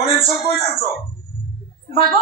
कौन इन सब कोई जानो बाबू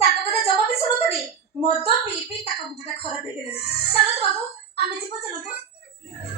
ताको कथा जमा भी सुनो तनी मद पी पी ताको मुझे खराब हो गेले चलो तो बाबू आमे जीव चलो तो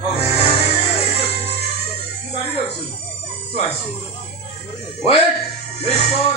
हां तू गाड़ी जाउछी तू आसी वेट मिस्टर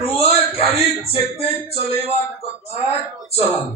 नुआ गाड़ी जेते चलेवा कथा चलान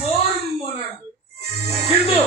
मोर मने किंतु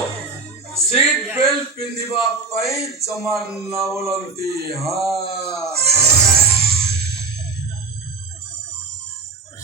सीट बेल्ट पिंदिबा पाई जमा न बोलंती हां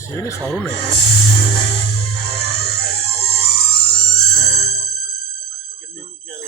सेने सरू नै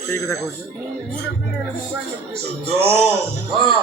ठीक କଥା कहछ तो हां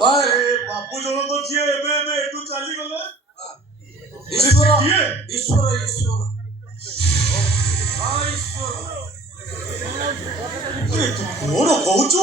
भाई बापू जनो तो जिए एबे एटू चाली गले ईश्वर किए ईश्वर ईश्वर हां ईश्वर अरे तू कोन कहूचु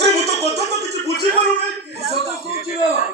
अरे मु तो कथा तो किछ बुझी पारु नै सत कहूची बाबा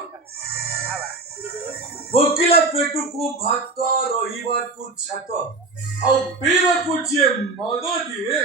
भोकिला पेटू को भात रहिबा को छात आ पीवा को जे मद दिए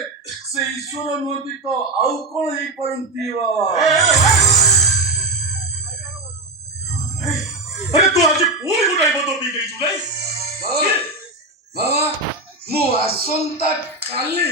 से ईश्वर नदी तो आउ कोन हे परंती बाबा अरे तू आज पूरी गुटाई मद पी गई छु नै बाबा मु आसंता काली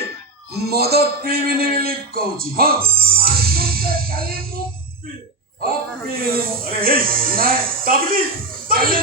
मद पीबिनी बोली कहूची हां आसंता काली मु पी अरे हे नाय तबली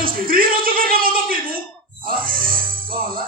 स्त्री रोजगार ना मद पीबू कहला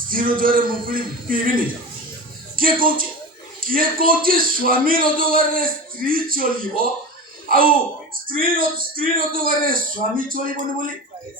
स्त्री रोजगार मुकुली पीबिनी किए कहूची स्वामी रोजगार रे स्त्री चलिबो आउ स्त्री रोजगार रे स्वामी चलिबोनी बोली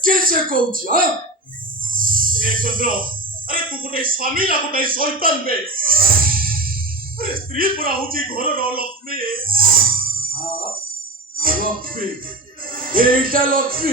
कैसे कहूची हां ए चंद्र अरे तू गुटे स्वामी ना गुटे शैतान बे अरे स्त्री पूरा होची घर रो लक्ष्मी हां लक्ष्मी এইটা লক্ষ্মী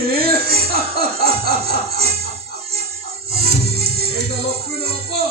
এইটা লক্ষ্মী না বাবা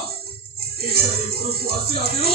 এইটা এই ঘরକୁ ଆସିଲା ଦିନୁ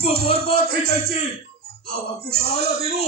ମୁଁ ବର୍ବାଦ ହେଇଯାଇଛି ହାୱାକୁ ବାହାରିଲା ଦିନୁ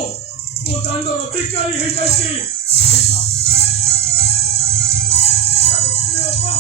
ମୋ ଦାଣ୍ଡର ଭିକାରୀ ହେଇଯାଇଛି ଲକ୍ଷ୍ମୀ ବାବା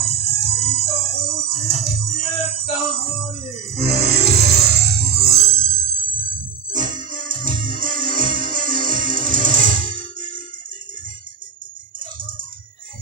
এইটা ହଉଛି ଗୋଟିଏ କାହାଣୀ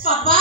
बाबा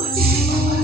उठी बाबा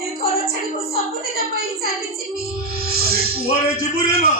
ए घर छाड़ी को सब दिन पई चाली जिमी अरे कुआरे जीबू रे मां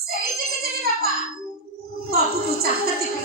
सेई जगह जिमी बाबा बाबू को चाहते भी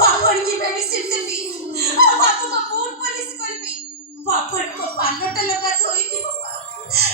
बाबा की बेबी सिर भी आ बाबू को बूट पुलिस करबी बाबा को पालटा लगा धोई भी बाबा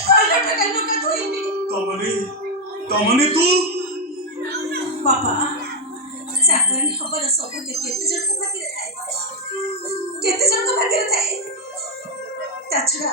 पालटा लगा धोई भी तमने तू बाबा चाकरानी हबर सब केते जन को भागी थाए केते जन को भागी थाए ताछड़ा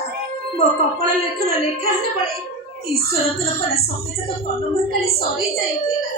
मो कपड़ा लेखन लेखा हने पड़े ईश्वर तर पर सब तक कलम काली सरी जाईतिला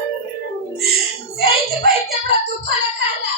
सेइति भाई केबा दुख लखाला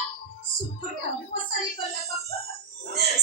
सुख का उपसरी कला बाबा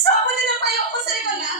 सब दिन पाई उपसरी कला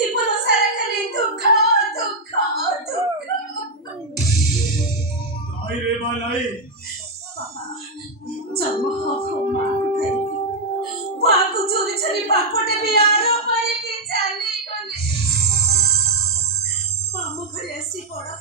जीवन सारा खाली दुख दुख दुख आई रे भाई जन्म हो मां खाई बाकु चोरी चोरी बापटे भी आरो पारे के चाली कोने मामू घरे आसी बड़ा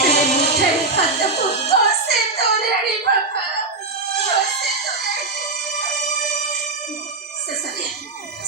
तेरे मुठे खाता पुतो से तोरेड़ी बाबा से तोरेड़ी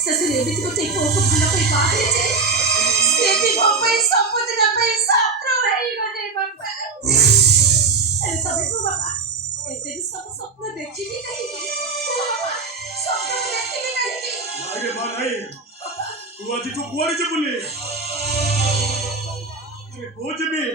ससुरे भी तो टेको को भला कोई बाहर जे से भी बाबा सब दिन पे सात्र रही गने बाबा अरे तबे को बाबा एते सब स्वप्न देखी भी नहीं बाबा स्वप्न देखी भी नहीं आगे भाई तू आज तो कुआरे जे बोले अरे खोज भी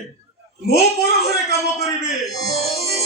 मो पर घरे काम करिवे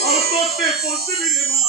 और तोते पोसबी रे मां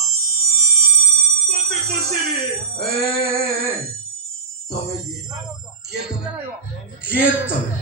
तोते पोसबी ए तमे के तमे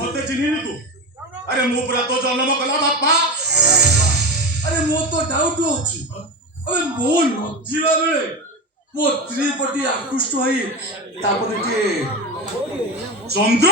मते चिन्हिनी तू अरे मो पूरा तो जन्म कला बापा अरे मो तो डाउट होची अबे मो नथिला बेले मो त्रिपटी आकृष्ट होई तापरे के चंद्र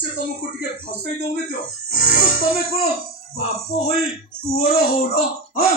से तुमको टिके फसई दउने दियो तमे कोन बाप होई पुअर होडो हां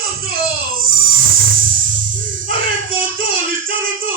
चंद्र अरे बोतो लिचर तू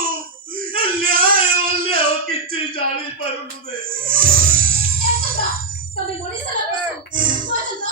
ସମ୍ଭାଳି ପାରୁନୁ ରେ। ଚନ୍ଦ୍ର ତମେ ମଣିଷ ନା ପଶୁ? କୁହ ଚନ୍ଦ୍ର।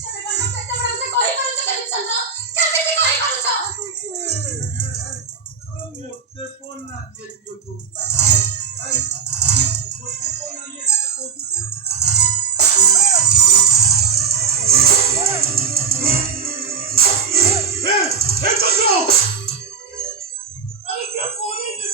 ତମେ ବାପାକୁ ଏତେ ବଡ଼ କଥା କହିପାରୁଛ କେମିତି ଚନ୍ଦ୍ର? କେମିତି କହିପାରୁଛ? ମୋତେ କଣ ଲାଗେ ତୁ? ମୋତେ କଣ ଲାଗେ ତୁ? ଏ ଚନ୍ଦ୍ର ଆରେ କେ ପୋନି ରେ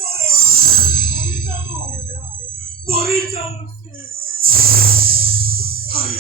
ମରି ଯାଉ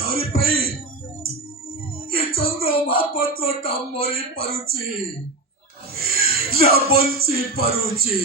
ଆରେ ଭାଇ ଏ ଚନ୍ଦ୍ର ମହାପାତ୍ରଟା ମରି ପାରୁଛି ନା ବଞ୍ଚି ପାରୁଛି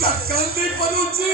ନା କାନ୍ଦି ପାରୁଛି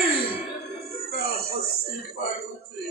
ନା ହସି ପାରୁଛି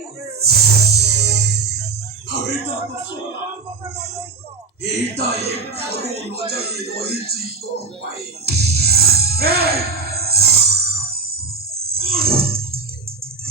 ଏଇଟା ଏ ଘରୁ ନ ଯାଇ ରହିଛି ତୋ ପାଇଁ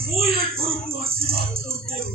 ମୁଁ ଏ ଘରକୁ ଆସିବା ପୂର୍ବରୁ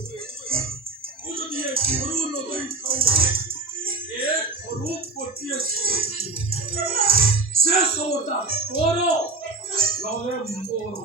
ମୁଁ ଯଦି ଏ ଘରୁ ନ ଯାଇଥାଉ ଏ ଘରୁ ଗୋଟିଏ ସେ ସବୁଟା ତୋର ନହେଲେ ମୋର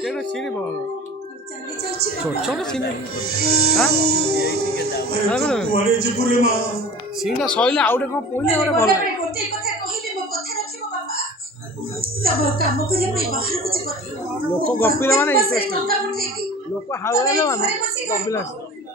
केड़ा सीने बाबा ଚାଲି ଯାଉଛି छोट ବାପା। छोट सीने हां କୁଆଡ଼େ ଯିବୁ ରେ ମା? सीना सइले आउटे कोन पइले ଖାଲି ओरे भल ଗଲାବେଳେ ଗୋଟିଏ କଥା କହିବି ମୋ କଥା ରଖିବ ବାପା। ତମ କାମ କରିବା ପାଇଁ ବାହାରକୁ ଯିବ। लोक गपिला माने ମାସରେ इंटरेस्ट ଟଙ୍କା ଉଠେଇବି। लोक हावले ତମେ माने ଘରେ ବସି गपिला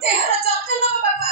ଦେହର ଯତ୍ନ ନେବ ବାପା।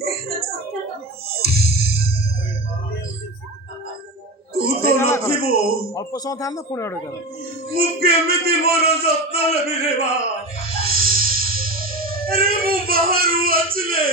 ଦେହର ଯତ୍ନ ନେବ। ତୁ ତ ନଥିବୁ अल्प समय थान तो पुणे ओडे कर ମୁଁ କେମିତି ମୋର ଯତ୍ନ ନେବି ରେ ମା? ଆରେ ମୁଁ ବାହାରୁ ଆସିଲେ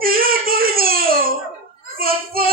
କିଏ କହିବ ବାପା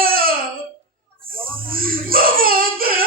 ତମ ଦେହ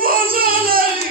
ଭଲ ନାହିଁ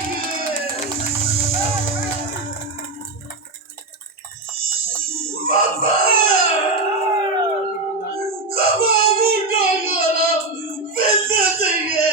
ବାପା ତମ ମୁଣ୍ଡ ଗରମ ବିନ୍ଧା चाहिए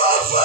बाबा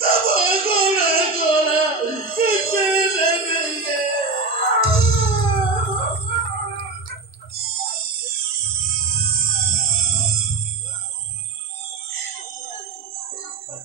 तब गोरा गोरा किसे लेंगे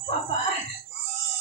ବାପା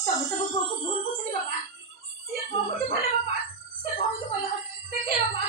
ତମେ ତମ ପୁଅକୁ ଭୁଲ ବୁଝିଲି ବାପା। ସିଏ ବହୁତ ଭଲ ବାପା। ସେ ବହୁତ ଭଲ। ଦେଖେ ବାପା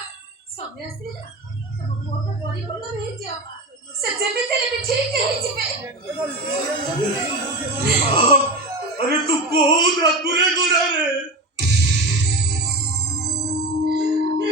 ସମୟ ଆସିଲେ ନା ତମ ପୁଅଟା ପରିବର୍ତ୍ତନ ହେଇଛି ବାପା। ସେ ଯେମିତି ହେଲେ ବି ଠିକ ହେଇଯିବେ। अरे तू बहुत हतुरे गोड़ा रे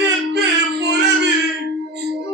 एते मोरे भी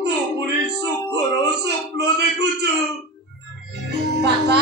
तो पूरी सुखर स्वप्न देखुଛୁ ବାପା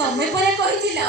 ତମେ ପରା କହିଥିଲ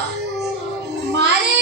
ମାରେ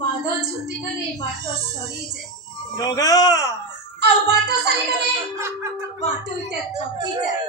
ପାଦ ଛୁଟିଗଲେ ବାଟ ସରିଯାଏ। जोगा ଆଉ ବାଟ ସରିଗଲେ ବାଟୋଇଟା ଥକିଯାଏ।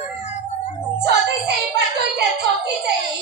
ଯଦି ସେଇ ବାଟୋଇଟା ଥକିଯାଏ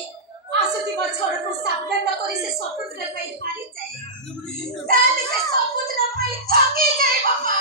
ଆସୁଥିବା ଝଡ଼କୁ ସାମ୍ନା ନ କରି ସେ ସବୁଦିନ ପାଇଁ ହାରିଯାଏ ତାହେଲେ ସେ ସବୁଦିନ ପାଇଁ ଥକିଯାଏ ବାପା।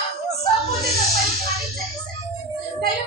ସବୁଦିନ ପାଇଁ ହାରିଯାଏ ସେ। ନାଇଁ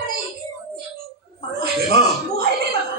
ଦେବା ମୁଁ ହାରିବି ବାପା।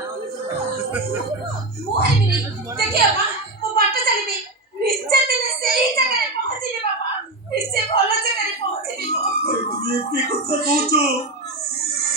ମୁଁ ହାରିବିନି। ଦେଖିବା ବାପା ମୁଁ ବାଟ ଚାଲିବି ନିଶ୍ଚୟ ଦିନେ ସେଇ ଜାଗାରେ ପହଞ୍ଚିବି ବାପା। ନିଶ୍ଚୟ ଭଲ ଜାଗାରେ ପହଞ୍ଚିବି ମୁଁ। ଏତେ କଥା କହୁଛୁ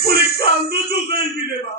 ପୁଣି କାନ୍ଦୁଛୁ କାହିଁକି ରେ ମା?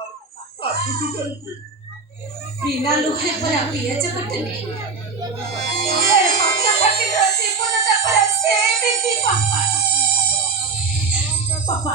କାନ୍ଦୁଛୁ କାହିଁକି? ବିନା ଲୁହେ ପରା ପିଆଜ କାଟୁନି। ଏ ହତଭାଗୀର ଜୀବନଟା ପରା ସେମିତି ବାପା। ବାପା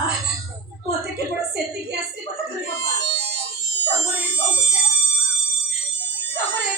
ମୋତେ କେବଳ ସେତିକି ଆଶୀର୍ବାଦ କରେ ବାପା। ତମର ଏ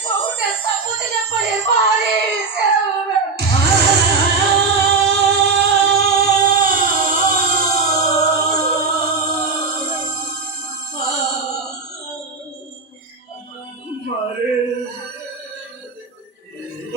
ବହୁଟା ସବୁଦିନ ପରେ ମରିଯାଉ मारे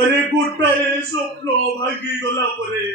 अरे गोटाए स्वप्न भांगी गला परे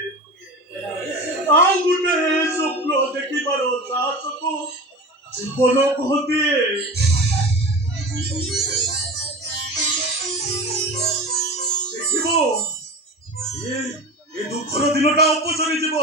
ଆଉ ଗୋଟେ ସ୍ୱପ୍ନ ଦେଖିବାର ସାହସକୁ ଜୀବନ କହନ୍ତି। ଦେଖିବ ଏ ଦୁଃଖର ଦିନଟା ଅପସରି ଯିବ।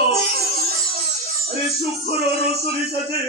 से सुखर रसरी साजे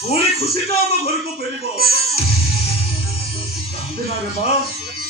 पूरी खुशी तो हम घर को फेरिबो कांदे ना रे बा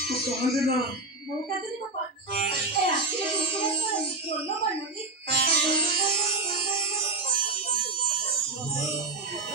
तू कांदे ना ମୁଁ କାନ୍ଦିନି ବାପା ଏ ରାତିରେ ଭଲ କରୁନାହାନ୍ତି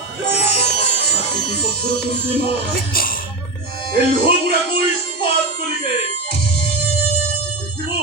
छाती की पत्थर करके ना ए लोह गुड़ा को इस्पात करिके देखिबो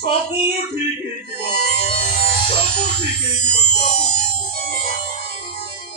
सब ठीक है जीव सब ठीक है जीव सब ठीक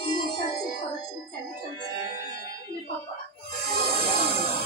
ମୁଁ କାଛି ଖରଚ ଚାଲି ଚାଲି ବାପା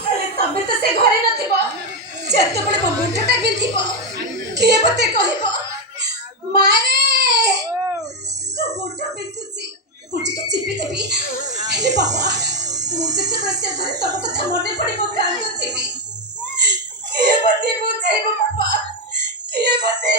ହେଲେ ତମେ ତ ସେ ଘରେ ନଥିବ ଯେତେବେଳେ ମୋ ମୁଣ୍ଡଟା ବିନ୍ଧିବ କିଏ ମତେ କହିବ ମାରେ ତୋ ମୁଣ୍ଡ ବିନ୍ଧୁଛି ମୁଁ ଟିକେ ଚିପିଦେବି ହେଲେ ବାପା ମୁଁ ଯେତେବେଳେ ସେ ଘରେ ତମ କଥା ମନେ ପଡ଼ିବ କାନ୍ଦୁଥିବି କିଏ ମତେ ବୁଝେଇବ ବାପା କିଏ ମତେ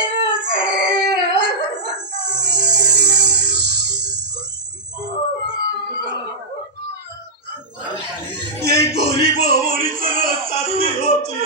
ये गरीब ओडिशार छाती होची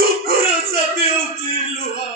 दुःखर छाती होची लुहा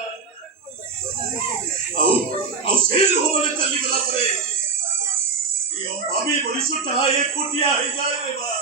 ଆଉ ସେଇ ଲୋକମାନେ ଚାଲିଗଲା ପରେ ଏ ଅଭାବୀ ମଣିଷଟା ଏକୁଟିଆ ହେଇଯାଏ ରେ ବା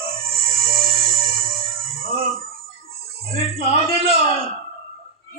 ଆରେ କାନ୍ଦେନା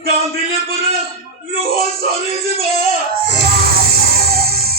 କାନ୍ଦିଲେ ପରେ ଲୁହ ସରିଯିବ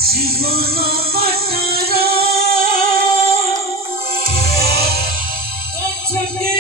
ଜୀବନ ବାଟର ଅଛନ୍ତି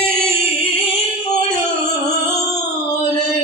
ମୋଡ଼ରେ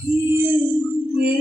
କିଏ ଯିବେ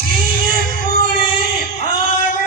କିଏ ପୁଣି ଆର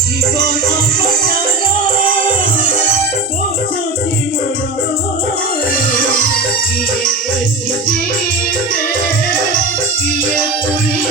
জীবন পথটি কিয়ে পুরি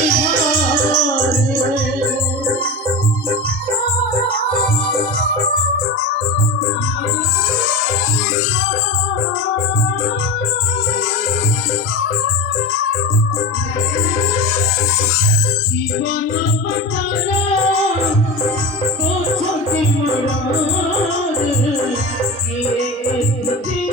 জীবন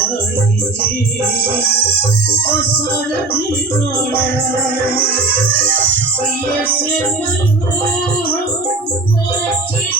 পথর পথটি কিয়ে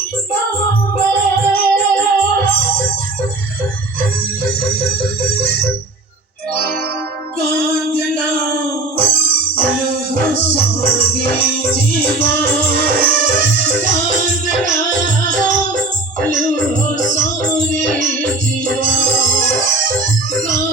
পুরি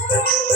Thank you.